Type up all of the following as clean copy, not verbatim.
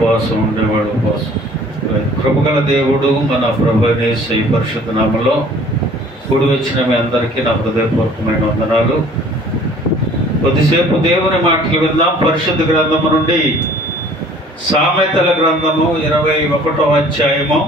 ఉపవాసం ఉండేవాడు ఉపవాసం. కృపగల దేవుడు మన ప్రభువైన యేసు పరిశుద్ధ నామములో కూడి వచ్చిన మీ అందరికీ నా హృదయపూర్వకమైన వందనాలు. కొద్దిసేపు దేవుని మాటలు విందాం. పరిశుద్ధ గ్రంథము నుండి సామెతల గ్రంథము 21వ అధ్యాయము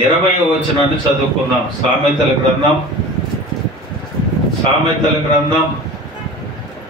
20వ వచనాన్ని చదువుకుందాం. సామెతల గ్రంథం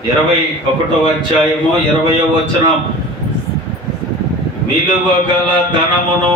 21వ అధ్యాయము 20వ వచనం. విలువ గల ధనమును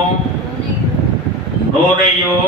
నూనెయు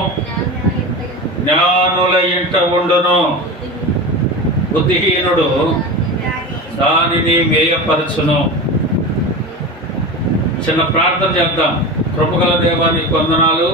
జ్ఞానుల ఇంట ఉండును, బుద్ధిహీనుడు దానిని వ్యయపరచును. చిన్న ప్రార్థన చేద్దాం. కృపగల దేవానికి వందనాలు.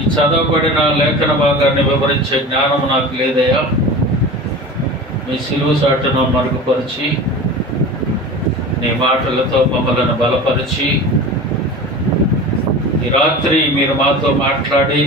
ఈ చదవబడిన లేఖన భాగాన్ని వివరించే జ్ఞానం నాకు లేదయ్యా. మీ సిలువ చాటును మరుగుపరిచి నీ మాటలతో మమ్మల్ని బలపరిచి ఈ రాత్రి మీరు మాతో మాట్లాడి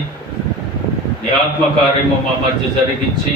నీ ఆత్మకార్యము మా మధ్య జరిగించి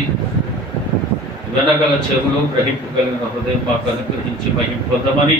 వినగల చెవులు, గ్రహింపగలిగిన హృదయం మాకు అనుగ్రహించి మహిమ పొందమని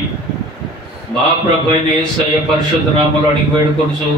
మా ప్రభువైన యేసయ్య పరిశుద్ధ నామములో అడిగి వేడుకొనుచు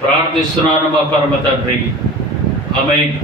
ప్రార్థిస్తున్నాను మా పరమ తండ్రి, ఆమేన్.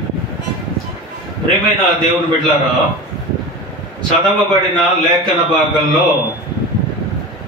ప్రియమైన దేవుని బిడ్డలారా, చదవబడిన లేఖన భాగంలో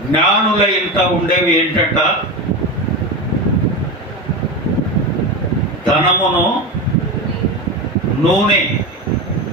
జ్ఞానుల ఇంట ఉండేవి ఏంటంట? ధనమును, నూనె.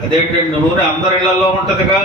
అదేంటండి? నూనె అందరి ఇళ్లలో ఉంటుందిగా,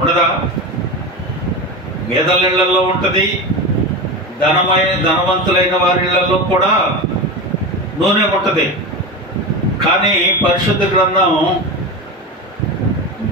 ఉండదా? పేదల ఇళ్లలో ఉంటుంది, ధనవంతులైన వారి ఇళ్లలో కూడా నూనె ఉంటుంది. కానీ పరిశుద్ధ గ్రంథం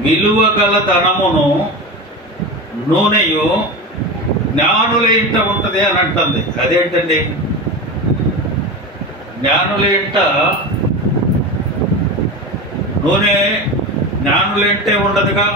విలువ గల ధనమును నూనెయు జ్ఞానుల ఇంట ఉంటుంది అని అంటుంది. అదేంటండి? జ్ఞానుల ఇంట నూనె జ్ఞానుల ఇంటే ఉండదుగా,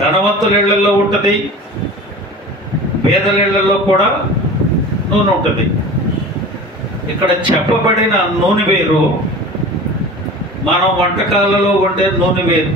ధనవంతుల ఇళ్లలో ఉంటుంది, పేదల ఇళ్లలో కూడా నూనె ఉంటుంది. ఇక్కడ చెప్పబడిన నూనె వేరు, మనం వంటకాలలో వండే నూనె వేరు.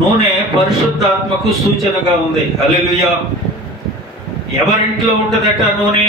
నూనె పరిశుద్ధాత్మకు సూచనగా ఉంది. హల్లెలూయా. ఎవరింట్లో ఉంటుందట నూనె?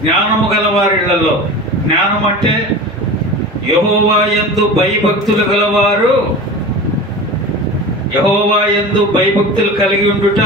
జ్ఞానము గల వారి ఇళ్లలో. జ్ఞానం అంటే యెహోవా యందు భయభక్తులు గలవారు, యెహోవా యందు భయభక్తులు కలిగి ఉండుట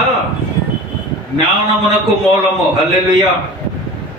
జ్ఞానమునకు మూలము. హల్లెలూయా.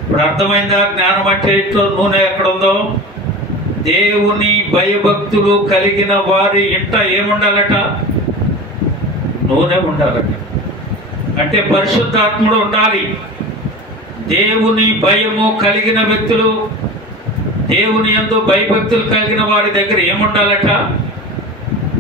ఇప్పుడు అర్థమైందా? జ్ఞానం అంటే ఇంట్లో నూనె ఎక్కడుందో? దేవుని భయభక్తులు కలిగిన వారి ఇంట ఏముండాలట? నూనె ఉండాలట. అంటే పరిశుద్ధాత్ముడు ఉండాలి. దేవుని భయము కలిగిన వ్యక్తులు, దేవుని యందు భయభక్తులు కలిగిన వారి దగ్గర ఏముండాలట?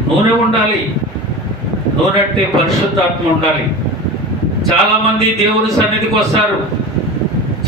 నూనె ఉండాలి. నూనె అంటే పరిశుద్ధాత్మ ఉండాలి. చాలా మంది దేవుని సన్నిధికి వస్తారు,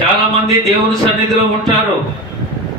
చాలా మంది దేవుని సన్నిధిలో ఉంటారు,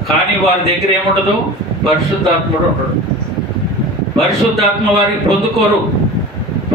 కానీ వారి దగ్గర ఏముండదు? పరిశుద్ధాత్ముడు ఉండడు. పరిశుద్ధాత్మ వారికి పొందుకోరు.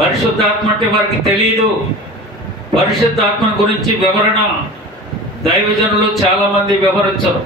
పరిశుద్ధాత్మ అంటే వారికి తెలియదు. పరిశుద్ధాత్మ గురించి వివరణ దైవజనులు చాలా మంది వివరించరు.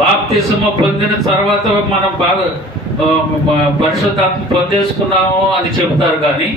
బాప్తిసము పొందిన తర్వాత మనం బాగా పరిశుద్ధాత్మ పొందేసుకున్నాము అని చెబుతారు, కానీ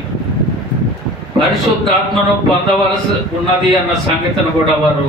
పరిశుద్ధాత్మను పొందవలసి ఉన్నది అన్న సంగతిని కూడా వారు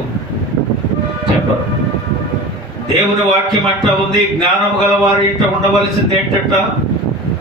చెప్పరు. దేవుని వాక్యం అంటా ఉంది, జ్ఞానం గల వారి ఇంట ఉండవలసింది ఏంటంట?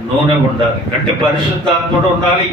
నూనె ఉండాలి. అంటే పరిశుద్ధాత్ముడు ఉండాలి.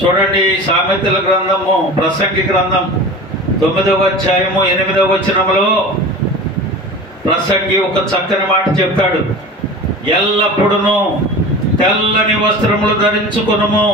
చూడండి, సామెతల గ్రంథము, ప్రసంగి గ్రంథం 9వ అధ్యాయము 8వ వచనములో ప్రసంగి ఒక చక్కని మాట చెప్తాడు. ఎల్లప్పుడూ తెల్లని వస్త్రములు ధరించుకొనుము.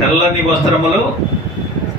తెల్లని వస్త్రములు,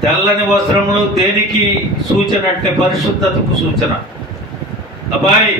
తెల్లని వస్త్రములు దేనికి సూచన అంటే పరిశుద్ధతకు సూచన. అబ్బాయి,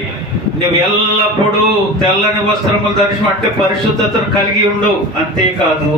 నువ్వు ఎల్లప్పుడూ తెల్లని వస్త్రములు ధరించు అంటే పరిశుద్ధతను కలిగి ఉండు. అంతేకాదు,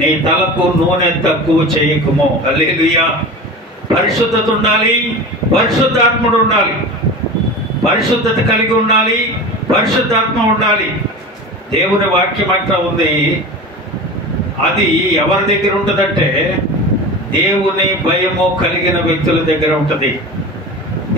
నీ తలకు నూనె తక్కువ చేయకుము. హల్లెలూయా. పరిశుద్ధత ఉండాలి, పరిశుద్ధాత్ముడు ఉండాలి. పరిశుద్ధత కలిగి ఉండాలి, పరిశుద్ధాత్మ ఉండాలి. దేవుని వాక్యం అంటా ఉంది, అది ఎవరి దగ్గర ఉంటుందంటే దేవుని భయము కలిగిన వ్యక్తుల దగ్గర ఉంటుంది.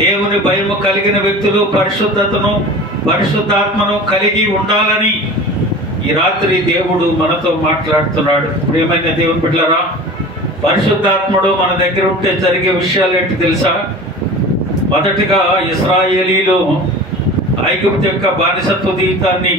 దేవుని భయము కలిగిన వ్యక్తులు పరిశుద్ధతను, పరిశుద్ధాత్మను కలిగి ఉండాలని ఈ రాత్రి దేవుడు మనతో మాట్లాడుతున్నాడు. ప్రియమైన దేవుని బిడ్డలారా, పరిశుద్ధాత్ముడు మన దగ్గర ఉంటే జరిగే విషయాలు ఏంటి తెలుసా? మొదటిగా ఇశ్రాయేలీలు ఐగుప్తు యొక్క బానిసత్వ జీవితాన్ని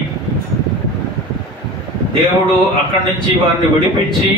దేవుడు అక్కడి నుంచి వారిని విడిపించి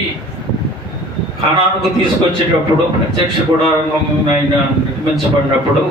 కనానుకు తీసుకొచ్చేటప్పుడు, ప్రత్యక్ష గుడారం ఆయన నిర్మించబడినప్పుడు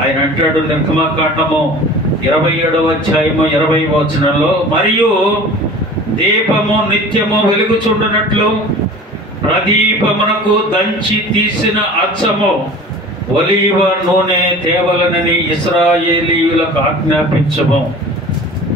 ఆయన అంటాడు, నిర్గమకాండము 27వ అధ్యాయము 20వ వచనంలో, మరియు దీపము నిత్యము వెలుగుచుండునట్లు ప్రదీపమునకు దంచి తీసిన అచ్చము ఒలీవ నూనె తేవలనని ఇశ్రాయేలీయులకు ఆజ్ఞాపించము.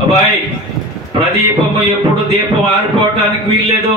అబ్బాయి, ప్రదీపము ఎప్పుడు దీపం ఆరిపోవటానికి వీల్లేదు.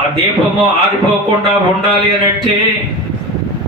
ఆ దీపము ఆరిపోకుండా ఉండాలి అని అంటే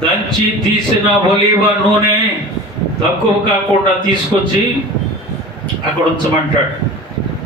దంచి తీసిన ఒలీవ నూనె తక్కువ కాకుండా తీసుకొచ్చి అక్కడ ఉంచమంటాడు.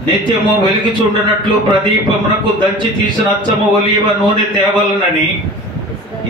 నిత్యము వెలుగుచుండునట్లు ప్రదీపమునకు దంచి తీసిన అచ్చము ఒలీవ నూనె తేవలనని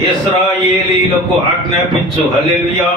ఇశ్రాయేలీయులకు ఆజ్ఞాపించు. హల్లెలూయా.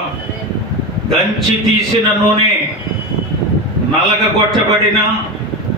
దంచి తీసిన నూనె నలగగొట్టబడిన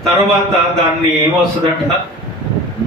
తర్వాత దాన్ని ఏమొస్తుందంట?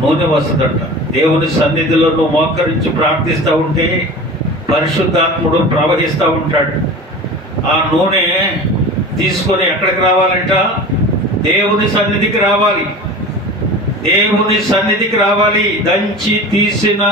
నూనె వస్తుందంట. దేవుని సన్నిధిలో నువ్వు మోకరించి ప్రార్థిస్తూ ఉంటే పరిశుద్ధాత్ముడు ప్రవహిస్తూ ఉంటాడు. ఆ నూనె తీసుకొని ఎక్కడికి రావాలంట? దేవుని సన్నిధికి రావాలి. దేవుని సన్నిధికి రావాలి. దంచి తీసిన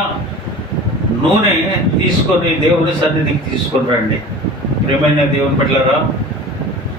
నూనె తీసుకొని దేవుని సన్నిధికి తీసుకొని రండి. ప్రియమైన దేవుని బిడ్డలారా,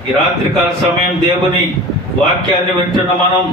ఈ రాత్రికాల సమయం దేవుని వాక్యాన్ని వింటున్న మనం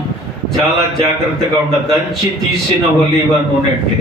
చాలా జాగ్రత్తగా ఉండాలి. దంచి తీసిన ఒలీవ నూనె అంటే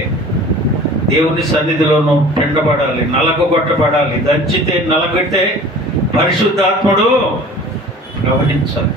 దేవుని సన్నిధిలోనూ పిండబడాలి, నలగొట్టబడాలి. దంచితే నలగొట్టే పరిశుద్ధాత్ముడు ప్రవహించాలి.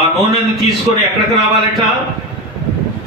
ఆ నూనెని తీసుకొని ఎక్కడికి రావాలట?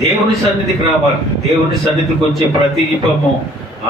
దేవుని సన్నిధికి రావాలి. దేవుని సన్నిధికి వచ్చే ప్రతి దీపము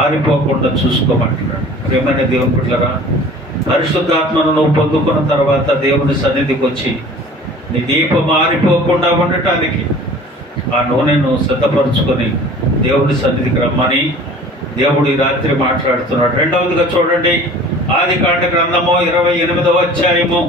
ఆరిపోకుండా చూసుకోమంటున్నాడు. ప్రియమైన దేవుని బిడ్డలారా, పరిశుద్ధాత్మను నువ్వు పొందుకున్న తర్వాత దేవుని సన్నిధికి వచ్చి నీ దీపం ఆరిపోకుండా ఉండటానికి ఆ నూనెను సిద్ధపరుచుకొని దేవుని సన్నిధికి రమ్మని దేవుడు ఈ రాత్రి మాట్లాడుతున్నాడు. రెండవదిగా చూడండి, ఆదికాండ గ్రంథము 28వ అధ్యాయము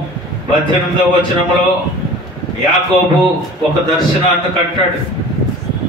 18వ వచనంలో యాకోబు ఒక దర్శనాన్ని కంటాడు.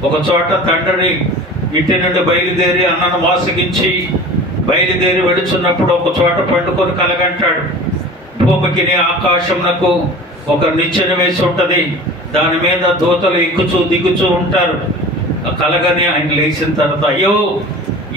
ఒక చోట తండ్రిని ఇంటి నుండి బయలుదేరి అన్నను మోసగించి బయలుదేరి వెళుచున్నప్పుడు ఒక చోట పండుకొని కలగంటాడు. భూమికి ఆకాశమునకు ఒక నిచ్చెన వేసి ఉంటది. దాని మీద దూతలు ఎక్కుచూ దిగుచూ ఉంటారు. కలగని ఆయన లేచిన తర్వాత, అయ్యో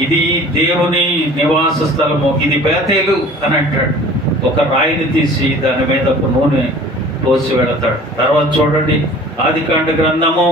ఇది దేవుని నివాస స్థలము, ఇది బేతేలు అని అంటాడు. ఒక రాయిని తీసి దాని మీద ఒక నూనె పోసి వెళతాడు. తర్వాత చూడండి, ఆదికాండము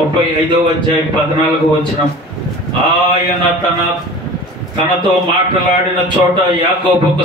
35వ అధ్యాయం 14వ వచనం, ఆయన తనతో మాట్లాడిన చోట యాకోబుకు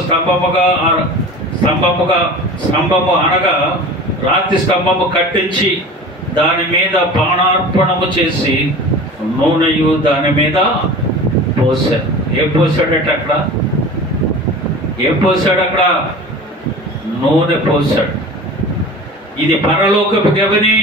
స్తంభము అనగా రాతి స్తంభము కట్టించి దాని మీద బాణార్పణము చేసి నూనెయు దాని మీద పోసాడు. ఏం పోసాడట అక్కడ? ఏం పోసాడు అక్కడ? నూనె పోసాడు. ఇది పరలోకపు గవిని.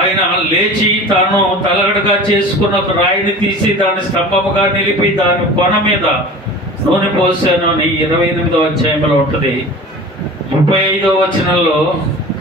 ఆయన లేచి తాను తలగడగా చేసుకున్న ఒక రాయిని తీసి దాని స్తంభముగా నిలిపి దాని కొన మీద నూనె పోసాను అని 28వ అధ్యాయంలో ఉంటుంది. 35వ వచనంలో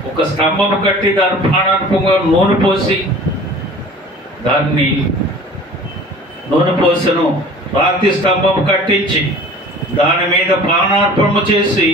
ఒక స్తంభము కట్టి దాని ప్రాణార్పంగా నూనె పోసి దాన్ని నూనె పోసను. రాతి స్తంభము కట్టించి దాని మీద ప్రాణార్పణము చేసి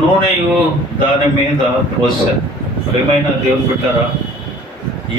నూనెయు దాని మీద పోసాను. ప్రియమైన దేవుని బిడ్డలారా,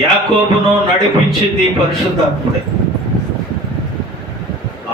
యాకోబును నడిపించింది పరిశుద్ధాత్ముడే.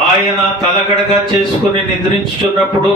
ఆయన తలగడగా చేసుకుని నిద్రించుచున్నప్పుడు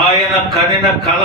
ఆయన కనిన కళ,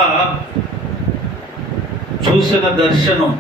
చూసిన దర్శనం,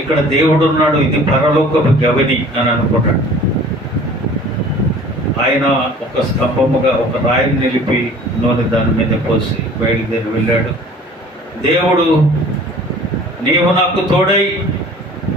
ఇక్కడ దేవుడు ఉన్నాడు, ఇది పరలోకపు గవిని అని అనుకున్నాడు. ఆయన ఒక స్తంభముగా ఒక రాయిని నిలిపి నూనె దాని మీద పోసి బయలుదేరి వెళ్ళాడు. దేవుడు, నీవు నాకు తోడై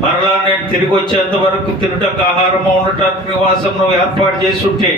మరలా నేను తిరిగి వచ్చేంత వరకు తినటకు ఆహారము ఉండటానికి నివాసం నువ్వు ఏర్పాటు చేసి ఉంటే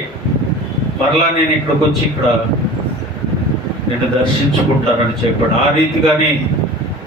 మరలా నేను ఇక్కడికి వచ్చి ఇక్కడ నిన్ను దర్శించుకుంటానని చెప్పాడు. ఆ రీతిగానే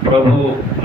ప్రభు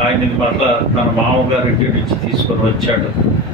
ఆయన్ని మరలా తన మామగారి ఇంటి నుంచి తీసుకొని వచ్చాడు.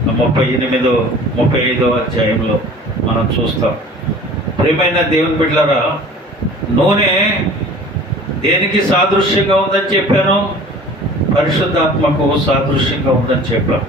35వ అధ్యాయంలో మనం చూస్తాం. ప్రియమైన దేవుని బిడ్డలారా, నూనె దేనికి సాదృశ్యంగా ఉందని చెప్పాను? పరిశుద్ధాత్మకు సాదృశ్యంగా ఉందని చెప్పాను.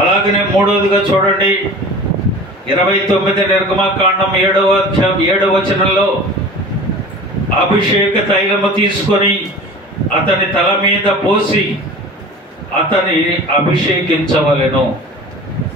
అలాగనే మూడవదిగా చూడండి, 29 నిర్గమకాండం 7వ అధ్యాయం 7వ వచనంలో అభిషేక తైలము తీసుకొని అతని తల మీద పోసి అతని అభిషేకించవలెను.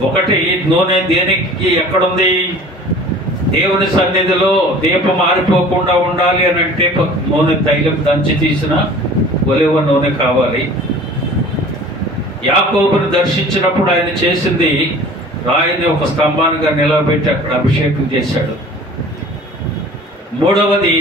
ఒకటి, నూనె దేనికి ఎక్కడుంది? దేవుని సన్నిధిలో దీపం ఆరిపోకుండా ఉండాలి అని అంటే నూనె తైలం దంచి తీసిన ఒలివ నూనె కావాలి. యాకోబుని దర్శించినప్పుడు ఆయన చేసింది రాయిని ఒక స్తంభానిగా నిలబెట్టి అక్కడ అభిషేకం చేశాడు. మూడవది,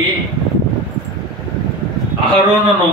అహరోనును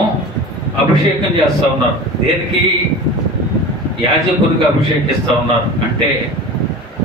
అభిషేకం చేస్తా ఉన్నారు. దేనికి? యాజకునికి అభిషేకిస్తా ఉన్నారు. అంటే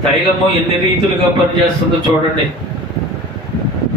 తైలము ఎన్ని రీతులుగా పనిచేస్తుందో చూడండి.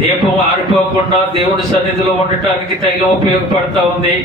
దీపం ఆరిపోకుండా దేవుని సన్నిధిలో ఉండటానికి తైలం ఉపయోగపడతా ఉంది.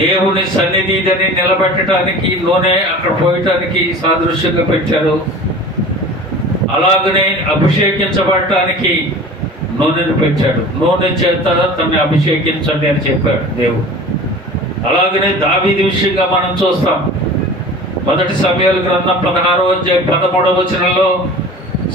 దేవుని సన్నిధిని నిలబెట్టడానికి నూనె అక్కడ పోయటానికి సాదృశ్యంగా పెట్టారు. అలాగనే అభిషేకించబడటానికి నూనెను పెట్టాడు. నూనె చేత తనని అభిషేకించండి అని చెప్పాడు దేవుడు. అలాగనే దావీదు విషయంగా మనం చూస్తాం. 1 సమూయేలు గ్రంథం 16వ అధ్యాయం 13వ వచనంలో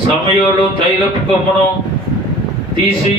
సమూయేలు తైలపు కొమ్మును తీసి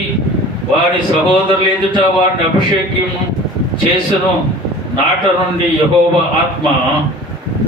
వారి సహోదరులు ఎదుట వారిని అభిషేకం చేసును. నాట నుండి యెహోవా ఆత్మ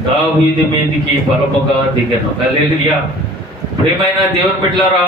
దావీదు మీదికి బలముగా దిగెను. హల్లెలూయా. ప్రియమైన దేవుని బిడ్డలారా,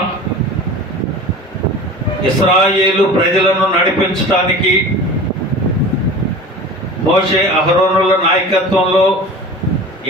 ఇశ్రాయేలు ప్రజలను నడిపించడానికి మోషే అహరోనుల నాయకత్వంలో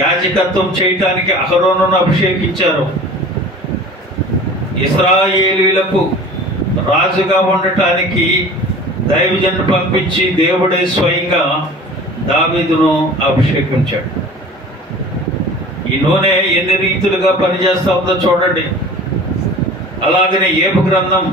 యాజకత్వం చేయటానికి అహరోనును అభిషేకించారు. ఇశ్రాయేలీలకు రాజుగా ఉండటానికి దైవజనుడు పంపించి దేవుడే స్వయంగా దావీదును అభిషేకించాడు. ఈ నూనె ఎన్ని రీతులుగా పనిచేస్తా ఉందో చూడండి. అలాగనే యోబు గ్రంథం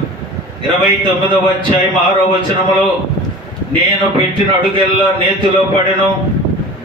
29వ అధ్యాయం 6వ వచనములో నేను పెట్టిన అడుగెల్లా నేతిలో పడెను,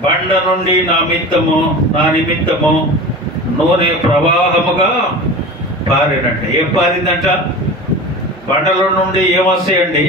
బండ నుండి నా నిమిత్తము నూనె ప్రవాహముగా పారినంట. ఏం పారిందంట? బండలో నుండి ఏమొస్తాయండి?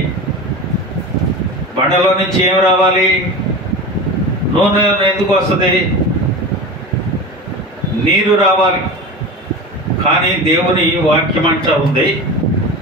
బండలో నుంచి ఏం రావాలి? నూనె ఎందుకు వస్తుంది? నీరు రావాలి. కానీ దేవుని వాక్యం అంటా ఉంది,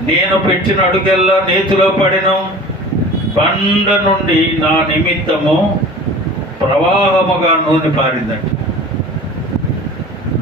నేను పెట్టిన అడుగెల్లా నేతిలో పడెను, బండ నుండి నా నిమిత్తము ప్రవాహముగా నూనె పారిందంట.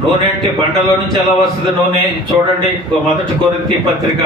నూనె అంటే బండలో నుంచి ఎలా వస్తుంది నూనె? చూడండి, 1 కొరింథీ పత్రిక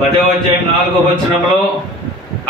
10వ అధ్యాయం 4వ వచనంలో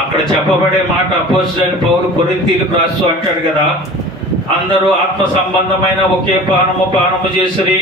అక్కడ చెప్పబడే మాట అపోస్తలుడైన పౌలు కొరింథీయులకు రాస్తూ అంటాడు కదా, అందరూ ఆత్మ సంబంధమైన ఒకే పానము చేసిరి,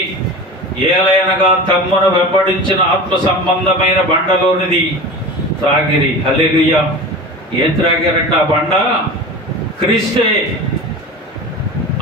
ఏలైనగా తమ్మును వెంబడించిన ఆత్మ సంబంధమైన బండలోనిది త్రాగిరి. హల్లెలూయా. ఏం త్రాగారంట? ఆ బండ క్రీస్తే.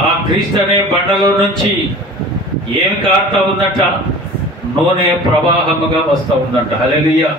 ఆ క్రీస్తు అనే బండలో నుంచి ఏం కారుతా ఉందంట? నూనె ప్రవాహముగా వస్తూ ఉందంట. హల్లెలూయా.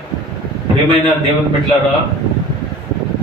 ప్రియమైన దేవుని బిడ్డలారా,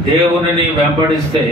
దేవునిని వెంబడిస్తే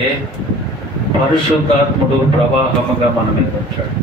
పరిశుద్ధాత్ముడు ప్రవాహముగా మన మీద వచ్చాడు.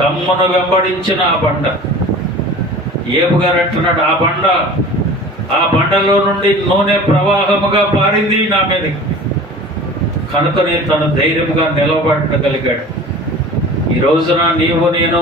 తమ్మును వెంబడించిన ఆ బండ, యోబు గారు అంటున్నాడు, ఆ బండలో నుండి నూనె ప్రవాహముగా పారింది నా మీదకి. కనుకనే తను ధైర్యంగా నిలబడగలిగాడు. ఈ రోజున నీవు నేను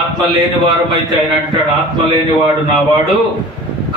ఆత్మ లేని వారమైతే ఆయన అంటాడు, ఆత్మ లేనివాడు నా వాడు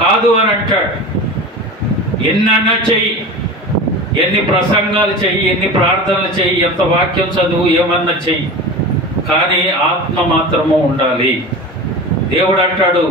కాదు అని అంటాడు. ఎన్నన్నా చెయ్యి, ఎన్ని ప్రసంగాలు చెయ్యి, ఎన్ని ప్రార్థనలు చెయ్యి, ఎంత వాక్యం చదువు, ఏమన్నా చెయ్యి, కానీ ఆత్మ మాత్రము ఉండాలి. దేవుడు అంటాడు,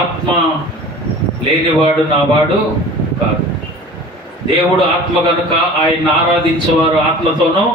ఆత్మ లేనివాడు నా వాడు కాదు. దేవుడు ఆత్మ కనుక ఆయన్ని ఆరాధించేవారు ఆత్మతోనూ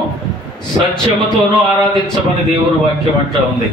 సత్యముతోనూ ఆరాధించమని దేవుని వాక్యం అంటా ఉంది.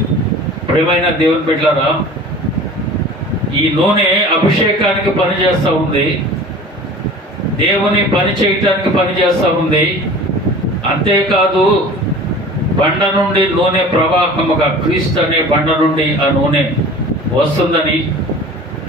ప్రియమైన దేవుని బిడ్డలారా, ఈ నూనె అభిషేకానికి పనిచేస్తూ ఉంది, దేవుని పని చేయటానికి పనిచేస్తూ ఉంది. అంతేకాదు, బండ నుండి నూనె ప్రవాహముగా, క్రీస్తు అనే బండ నుండి ఆ నూనె వస్తుందని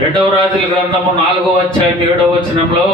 2వ రాజుల గ్రంథము 4వ అధ్యాయం 7వ వచనంలో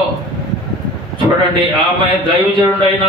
చూడండి. ఆమె దైవజనుడైన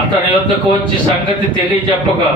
అతని యొద్దకు వచ్చి సంగతి తెలియజెప్పగా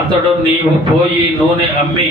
అతడు, నీవు పోయి నూనె అమ్మి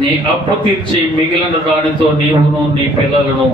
నీ అప్పు తీర్చి మిగిలిన దానితో నీవును నీ పిల్లలను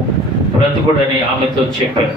బ్రతుకుడని ఆమెతో చెప్పాడు.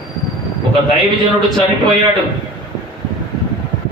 ఒక దైవజనుడు చనిపోయాడు.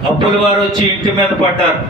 అప్పుల వారు వచ్చి ఇంటి మీద పడ్డారు.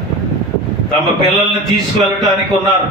తమ పిల్లల్ని తీసుకువెళ్ళటానికి ఉన్నారు.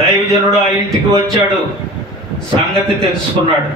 దైవజనుడు ఆ ఇంటికి వచ్చాడు. సంగతి తెలుసుకున్నాడు.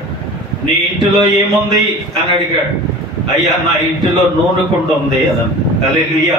నీ ఇంటిలో ఏముంది అని అడిగాడు. అయ్యా, నా ఇంటిలో నూనె కుండ ఉంది అని. హల్లెలూయా.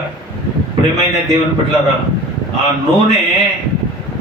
ప్రియమైన దేవుని బిడ్డలారా, ఆ నూనె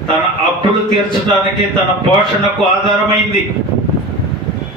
తన అప్పులు తీర్చడానికి, తన పోషణకు ఆధారమైంది.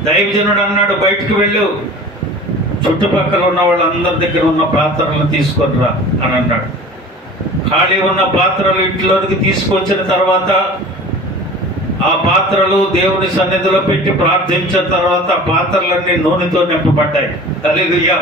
దైవజనుడు అన్నాడు, బయటకు వెళ్ళు, చుట్టుపక్కల ఉన్న వాళ్ళందరి దగ్గర ఉన్న పాత్రలను తీసుకొని రా అని అన్నాడు. ఖాళీ ఉన్న పాత్రలు ఇంట్లోకి తీసుకొచ్చిన తర్వాత ఆ పాత్రలు దేవుని సన్నిధిలో పెట్టి ప్రార్థించిన తర్వాత ఆ పాత్రలన్నీ నూనెతో నింపబడ్డాయి. హల్లెలూయా.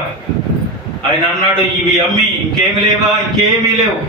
ఆయన అన్నాడు, ఇవి అమ్మి ఇంకేమి లేవా? ఇంకేమీ లేవు.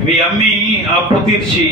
ఇవి అమ్మి అప్పు తీర్చి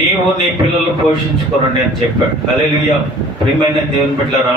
నీవు నీ పిల్లలు పోషించుకోరండి అని చెప్పాడు. హల్లెలూయా. ప్రియమైన దేవుని బిడ్డలారా,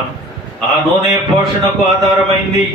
ఆ నూనె పోషణకు ఆధారమైంది.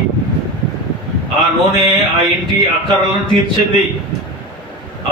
ఆ నూనె ఆ ఇంటి అక్కరలను తీర్చింది.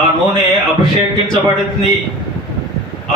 ఆ నూనె అభిషేకించబడింది.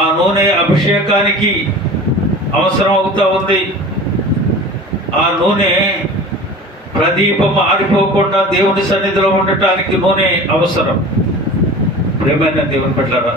ఆ నూనె అభిషేకానికి అవసరం అవుతా ఉంది. ఆ నూనె ప్రదీపం ఆరిపోకుండా దేవుని సన్నిధిలో ఉండటానికి నూనె అవసరం. ప్రియమైన దేవుని బిడ్డలారా,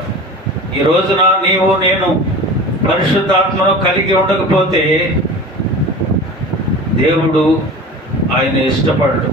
ఈ రోజున నీవు నేను పరిశుద్ధాత్మను కలిగి ఉండకపోతే దేవుడు ఆయన ఇష్టపడడు.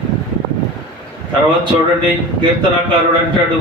తర్వాత చూడండి, కీర్తనకారుడు అంటాడు,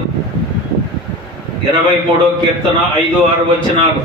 23వ కీర్తన 5-6 వచనాలు,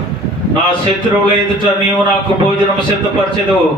నా శత్రువుల ఎదుట నీవు నాకు భోజనం సిద్ధపరచెదవు,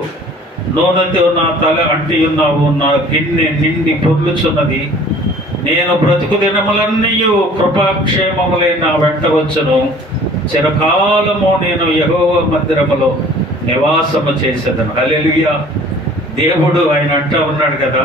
నూనెతో నా తల అంటి ఉన్నావు, నా గిన్నె నిండి పొర్లుచున్నది, నేను బ్రతుకు దినములన్నీ కృపాక్షేమములే నా వెంట వచ్చును, చిరకాలము నేను యెహోవా మందిరములో నివాసము చేసేదను. హల్లెలూయా. దేవుడు ఆయన అంటా ఉన్నాడు కదా,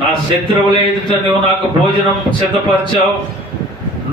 నా శత్రువుల ఎదుట నువ్వు నాకు భోజనం సిద్ధపరిచావు,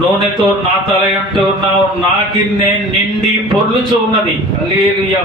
నూనెతో నా తల అంటూ ఉన్నావు, నా గిన్నె నిండి పొర్లుచు ఉన్నది. హల్లెలూయా.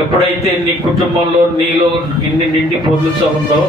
ఎప్పుడైతే నీ కుటుంబంలో నీలో గిన్నె నిండి పొర్లుచు ఉందో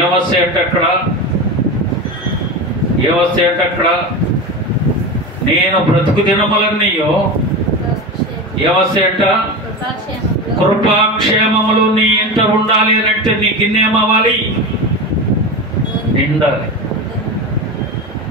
ఏమొస్తాయంటే అక్కడ నేను బ్రతుకు దినములన్నీయో ఏమొస్తాయంట? కృపాక్షేమములు నీ ఇంట ఉండాలి అంటే నీ గిన్నె ఏమవ్వాలి? నిండాలి.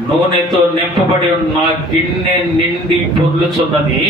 నూనెతో నింపబడి నా గిన్నె నిండి పొర్లుచున్నది.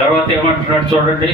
తర్వాత ఏమంటున్నాడు చూడండి,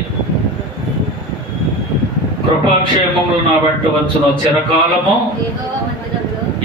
కృపాక్షేమములు నా వెంట వచ్చును, చిరకాలము.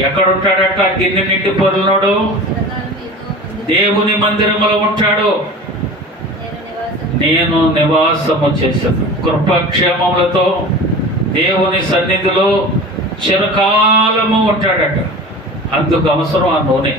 ఎక్కడుంటాడట గిన్నె నిండి పొర్లునోడు? దేవుని మందిరములో ఉంటాడు. నేను నివాసము చేశాను. కృపాక్షేమములతో దేవుని సన్నిధిలో చిరకాలము ఉంటాడట. అందుకు అవసరం ఆ నూనె.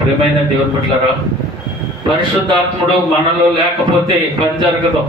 ప్రియమైన దేవుని బిడ్డలారా, పరిశుద్ధాత్ముడు మనలో లేకపోతే పని జరగదు.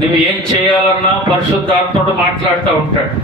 నువ్వు ఏం చేయాలన్నా పరిశుద్ధాత్ముడు మాట్లాడుతూ ఉంటాడు.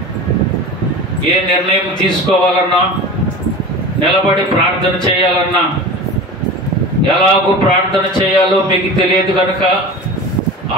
ఏ నిర్ణయం తీసుకోవాలన్నా, నిలబడి ప్రార్థన చేయాలన్నా, ఎలాగూ ప్రార్థన చేయాలో మీకు తెలియదు కనుక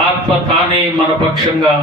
ఆత్మ తానే మన పక్షంగా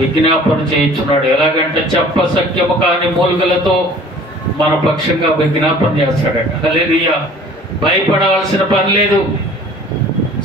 విజ్ఞాపన చేయించున్నాడు. ఎలాగంటే చెప్పసఖ్యము కాని మూలుగలతో మన పక్షంగా విజ్ఞాపన చేస్తాడట. హల్లెలూయా. భయపడవలసిన పని లేదు,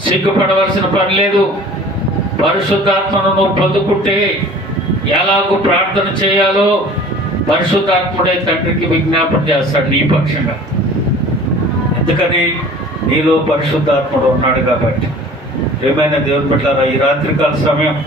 సిగ్గుపడవలసిన పని లేదు. పరిశుద్ధాత్మను నువ్వు పొందుకుంటే ఎలాగూ ప్రార్థన చేయాలో పరిశుద్ధాత్ముడే తండ్రికి విజ్ఞాపన చేస్తాడు నీ పక్షంగా. ఎందుకని? నీలో పరిశుద్ధాత్ముడు ఉన్నాడు కాబట్టి. ఏమైనా దేవుని బిడ్డలారా, ఈ రాత్రికాల సమయం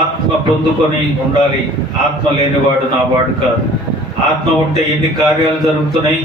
ఆత్మ పొందుకొని ఉండాలి. ఆత్మ లేనివాడు నా వాడు కాదు. ఆత్మ ఉంటే ఎన్ని కార్యాలు జరుగుతున్నాయి.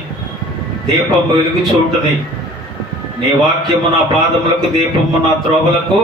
దీపం వెలుగుచూ ఉంటుంది. నీ వాక్యము నా పాదములకు, దీపము నా త్రోవలకు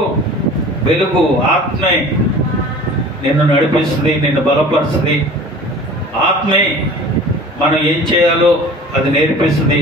వెలుగు. ఆత్మే నిన్ను నడిపిస్తుంది, నిన్ను బలపరుస్తుంది. ఆత్మే మనం ఏం చేయాలో అది నేర్పిస్తుంది.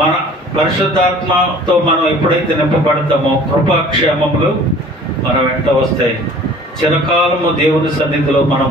మన పరిశుద్ధాత్మతో మనం ఎప్పుడైతే నింపబడతామో కృపాక్షేమములు మన వెంట వస్తాయి. చిరకాలము దేవుని సన్నిధిలో మనం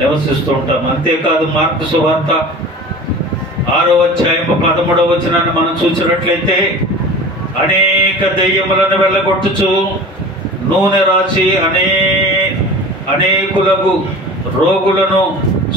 నివసిస్తూ ఉంటాం. అంతేకాదు, మార్కు సువార్త 6వ అధ్యాయం 13వ వచనాన్ని మనం చూసినట్లయితే, అనేక దెయ్యములను వెళ్ళగొట్టుచు నూనె రాసి అనేకులకు రోగులను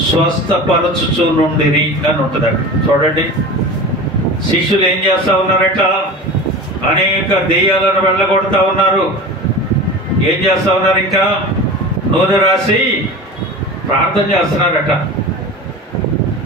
స్వస్థపరచుచు నుండిరి అని ఉంటుంది. చూడండి, శిష్యులు ఏం చేస్తా ఉన్నారట? అనేక దెయ్యాలను వెళ్ళగొడతా ఉన్నారు. ఏం చేస్తా ఉన్నారు? ఇంకా నూనె రాసి ప్రార్థన చేస్తున్నారట.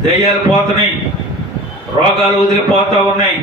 దెయ్యాలు పోతున్నాయి, రోగాలు వదిలిపోతా ఉన్నాయి.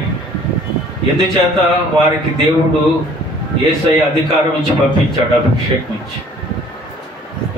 ఎందుచేత? వారికి దేవుడు యేసయ్య అధికారం ఇచ్చి పంపించాడు, అభిషేకం ఇచ్చి.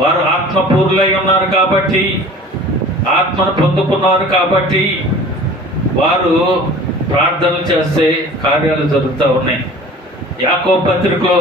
వారు ఆత్మపూర్లై ఉన్నారు కాబట్టి, ఆత్మను పొందుకున్నారు కాబట్టి వారు ప్రార్థనలు చేస్తే కార్యాలు జరుగుతూ ఉన్నాయి. యాకోబు పత్రికలో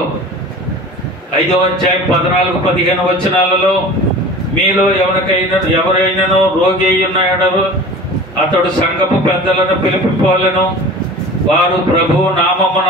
5వ అధ్యాయం 14-15 వచనాలలో, మీలో ఎవరైనాను రోగి అయి ఉన్నాడో అతడు సంఘపు పెద్దలను పిలిపిపోలను, వారు ప్రభువు నామమున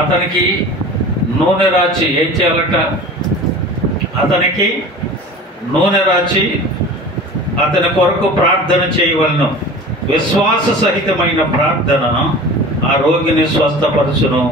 అతనికి నూనె రాచి ఏం చేయాలట? అతనికి నూనె రాచి అతని కొరకు ప్రార్థన చేయవలను. విశ్వాస సహితమైన ప్రార్థన ఆ రోగిని స్వస్థపరచును,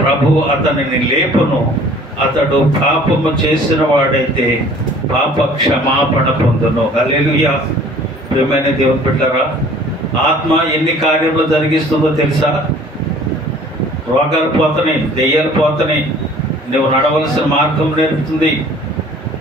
ప్రభువు అతనిని లేపును. అతడు పాపము చేసిన వాడైతే పాప క్షమాపణ పొందును. హల్లెలూయా. ప్రియమైన దేవుని బిడ్డలారా, ఆత్మ ఎన్ని కార్యములు జరిగిస్తుందో తెలుసా? రోగాలు పోతున్నాయి, దెయ్యాలు పోతున్నాయి, నువ్వు నడవలసిన మార్గం నేర్పుతుంది,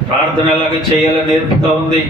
ప్రార్థన ఎలాగ చేయాలని నేర్పుతా ఉంది.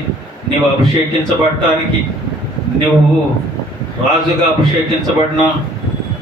నీవు అభిషేకించబడటానికి, నువ్వు రాజుగా అభిషేకించబడిన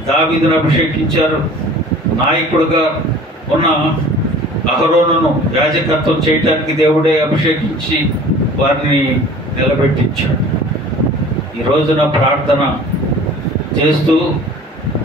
దావీదును అభిషేకించారు. నాయకుడుగా ఉన్న అహరోనును యాజకత్వం చేయటానికి దేవుడే అభిషేకించి వారిని నిలబెట్టించాడు. ఈ రోజున ప్రార్థన చేస్తూ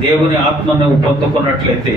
దేవుని ఆత్మను పొందుకున్నట్లయితే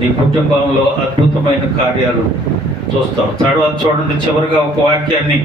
నీ కుటుంబంలో అద్భుతమైన కార్యాలు చూస్తావు. తర్వాత చూడండి, చివరిగా ఒక వాక్యాన్ని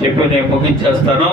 చెప్పి నేను ముగించేస్తాను.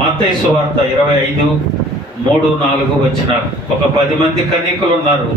మత్తయి సువార్త 25:3-4 వచనాలు. ఒక 10 మంది కన్యకులు ఉన్నారు.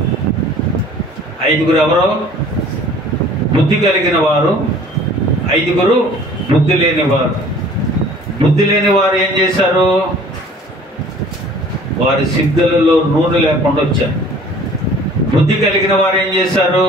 5గురు ఎవరో బుద్ధి కలిగిన వారు, 5గురు బుద్ధి లేని వారు. బుద్ధి లేని వారు ఏం చేశారు? వారి సిద్ధులలో నూనె లేకుండా వచ్చారు. బుద్ధి కలిగిన వారు ఏం చేశారు?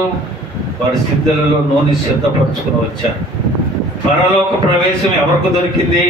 వారి సిద్ధులలో నూనె సిద్ధపరచుకుని వచ్చారు. పరలోక ప్రవేశం ఎవరికి దొరికింది?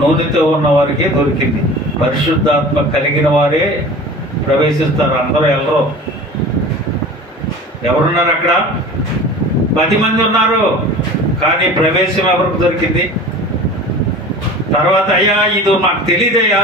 నూనెతో ఉన్న వారికే దొరికింది. పరిశుద్ధాత్మ కలిగిన వారే ప్రవేశిస్తారు, అందరూ వెళ్ళరు. ఎవరున్నారు అక్కడ? 10 మంది ఉన్నారు, కానీ ప్రవేశం ఎవరికి దొరికింది? తర్వాత, అయ్యా ఇది మాకు తెలియదయ్యా,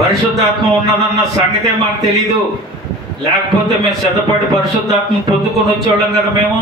పరిశుద్ధాత్మ ఉన్నదన్న సంగతే మాకు తెలీదు, లేకపోతే మేము సిద్ధపడి పరిశుద్ధాత్మ పొందుకొని వచ్చేవాళ్ళం కదా. మేము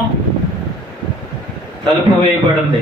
తలుపు వేయబడింది,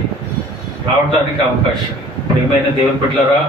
రావటానికి అవకాశం. ప్రియమైన దేవుని బిడ్డలారా,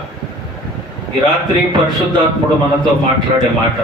ఈ రాత్రి పరిశుద్ధాత్ముడు మనతో మాట్లాడే మాట,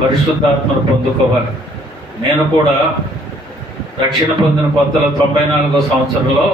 పరిశుద్ధాత్మను పొందుకోవాలి. నేను కూడా రక్షణ పొందిన కొత్తలో 94వ సంవత్సరంలో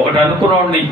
ఒకటి అనుకున్నోడిని,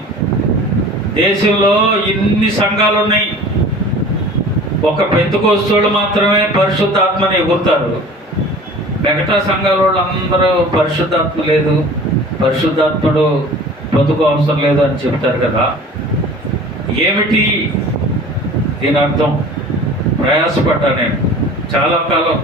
దేశంలో ఇన్ని సంఘాలు ఉన్నాయి, ఒక పెంతెకోస్తోళ్ళు మాత్రమే పరిశుద్ధాత్మని ఎగురుతారు, మిగతా సంఘాల వాళ్ళందరూ పరిశుద్ధాత్మ లేదు, పరిశుద్ధాత్ముడు పొందుకో అవసరం లేదు అని చెప్తారు కదా. ఏమిటి దీని అర్థం? ప్రయాసపడ్డా నేను చాలా కాలం.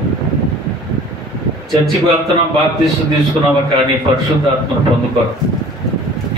చర్చికి వెళ్తున్నాం, బాప్తిస్మం తీసుకున్నాము, కానీ పరిశుద్ధాత్మను పొందుకోరు.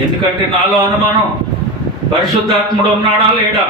ఎందుకంటే నాలో అనుమానం, పరిశుద్ధాత్ముడు ఉన్నాడా లేడా?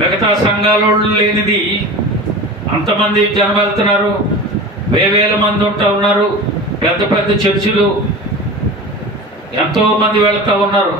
మిగతా సంఘాలు లేనిది అంతమంది జనం వెళ్తున్నారు, వేల మంది ఉంటా ఉన్నారు, పెద్ద పెద్ద చర్చిలు ఎంతో మంది వెళ్తా ఉన్నారు,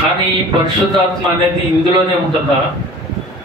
కానీ పరిశుద్ధాత్మ అనేది ఇందులోనే ఉంటుందా?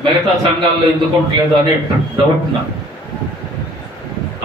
మిగతా సంఘాల్లో ఎందుకు ఉండలేదు అనే డౌట్ నాకు.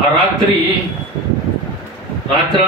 ఆ రాత్రి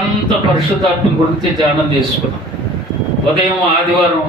అంతా పరిశుద్ధాత్మ గురించి ధ్యానం చేసుకున్నాం. ఉదయం ఆదివారం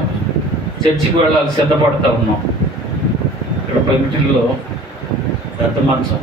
చర్చికి వెళ్ళాలి, సిద్ధపడతా ఉన్నాం. ఇక్కడ పెంకిటిల్లో పెద్ద మంచం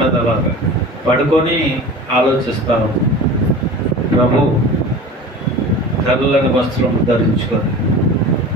మీద అలాగా పడుకొని ఆలోచిస్తాను. ప్రభు తెల్లని వస్త్రం ధరించుకొని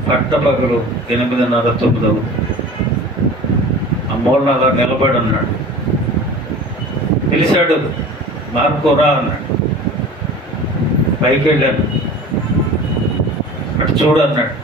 పట్టపగలు 8:30-9 ఆ మూలన అలా నిలబడి అన్నాడు. పిలిచాడు, మార్కోరా అన్నాడు. పైకి వెళ్ళాను, అటు చూడన్నాడు.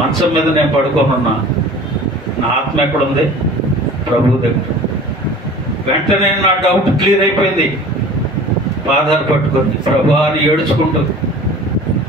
మంచం మీద నేను పడుకొని ఉన్నా, నా ఆత్మ ఎక్కడుంది? ప్రభు దగ్గర. వెంటనే నా డౌట్ క్లియర్ అయిపోయింది. పాదాలు పట్టుకొని ప్రభు అని ఏడుచుకుంటూ,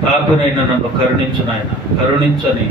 పాపినైనా నన్ను కరుణించు నాయన, కరుణించని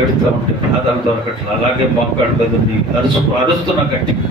ఏడుతూ ఉంటే పాదాలు దొరకట్లేదు. అలాగే మోకాళ్ళ మీద అరుస్తున్నా గట్టిగా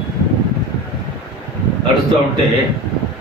అరుస్తూ ఉంటే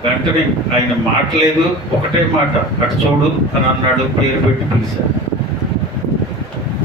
వెంటనే ఆయన మాటలేదు, ఒకటే మాట, అటు చూడు అని అన్నాడు. పేరు పెట్టి పిలిచాడు.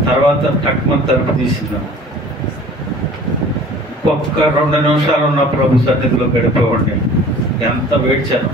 తర్వాత టక్మన్ తలుపు తీసిందాం. ఒక్క 2 నిమిషాలు ఉన్న ప్రభు సన్నిధిలో గడిపోవండి. ఎంత వేడ్చాను.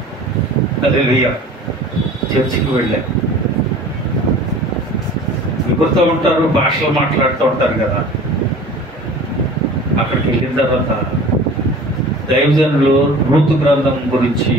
హల్లెలూయా. చర్చికి వెళ్ళా. విగురుతూ ఉంటారు, భాషలు మాట్లాడుతూ ఉంటారు కదా. అక్కడికి వెళ్ళిన తర్వాత దైవజనులు రూతు గ్రంథం గురించి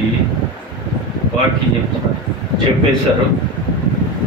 వాక్యం చెప్తున్నారు. చెప్పేశారు.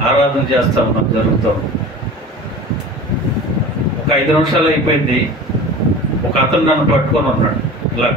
ఆరాధన చేస్తా ఉన్నాం, జరుగుతూ ఉంది. ఒక 5 నిమిషాలు అయిపోయింది. ఒక అతను నన్ను పట్టుకొని ఉన్నాడు. ఇలా,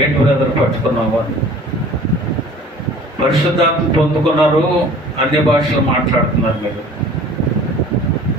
ఏంటి బ్రదర్ పట్టుకున్నావు అని. పరిశుద్ధాత్మ పొందుకున్నారు, అన్ని భాషలు మాట్లాడుతున్నారు మీరు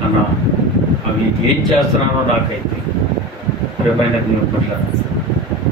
అన్న. అవి ఏం చేస్తున్నానో నాకైతే ప్రియమైన దేవుని పట్ల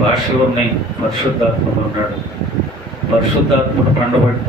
భాషలు ఉన్నాయి, పరిశుద్ధాత్ముడు ఉన్నాడు. పరిశుద్ధాత్ముడు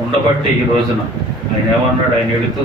ఉండబట్టి ఈ రోజున ఆయన ఏమన్నాడు, ఆయన వెళుతూ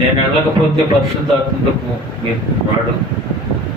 నేను వెళ్ళకపోతే పరిశుద్ధాత్ముడుకు మీరు రాడు,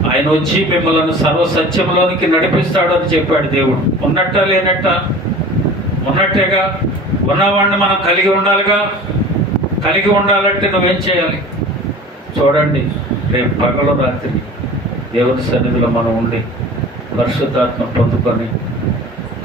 ఆయన వచ్చి మిమ్మల్ని సర్వసత్యంలోనికి నడిపిస్తాడు అని చెప్పాడు దేవుడు. ఉన్నట్ట లేనట్ట? ఉన్నట్టేగా. ఉన్నవాడిని మనం కలిగి ఉండాలిగా. కలిగి ఉండాలంటే నువ్వేం చేయాలి చూడండి. రేపు పగలు రాత్రి దేవుని సన్నిధిలో మనం ఉండి పరిశుద్ధాత్మ పొందుకొని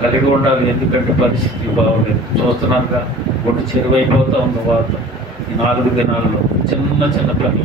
కలిగి ఉండాలి. ఎందుకంటే పరిస్థితి బాగోలేదు. చూస్తున్నారుగా, ఒడ్డు చెరువైపోతూ ఉంది వార్త. ఈ 4 దినాల్లో చిన్న చిన్న పని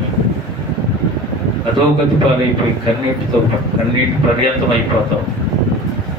అధోగతి పాలైపోయి కన్నీటి పర్యంతం అయిపోతాం.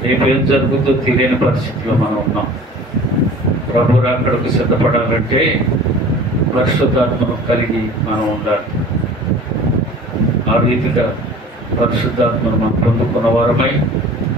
రేపు ఏం జరుగుతుందో తెలియని పరిస్థితిలో మనం ఉన్నాం. ప్రభు రాకడకు సిద్ధపడాలంటే పరిశుద్ధాత్మను కలిగి మనం ఉండాలి. ఆ రీతిగా పరిశుద్ధాత్మను మనం పొందుకున్న వారమై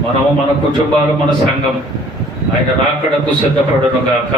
మనము, మన కుటుంబాలు, మన సంఘం ఆయన రాకడకు సిద్ధపడును గాక.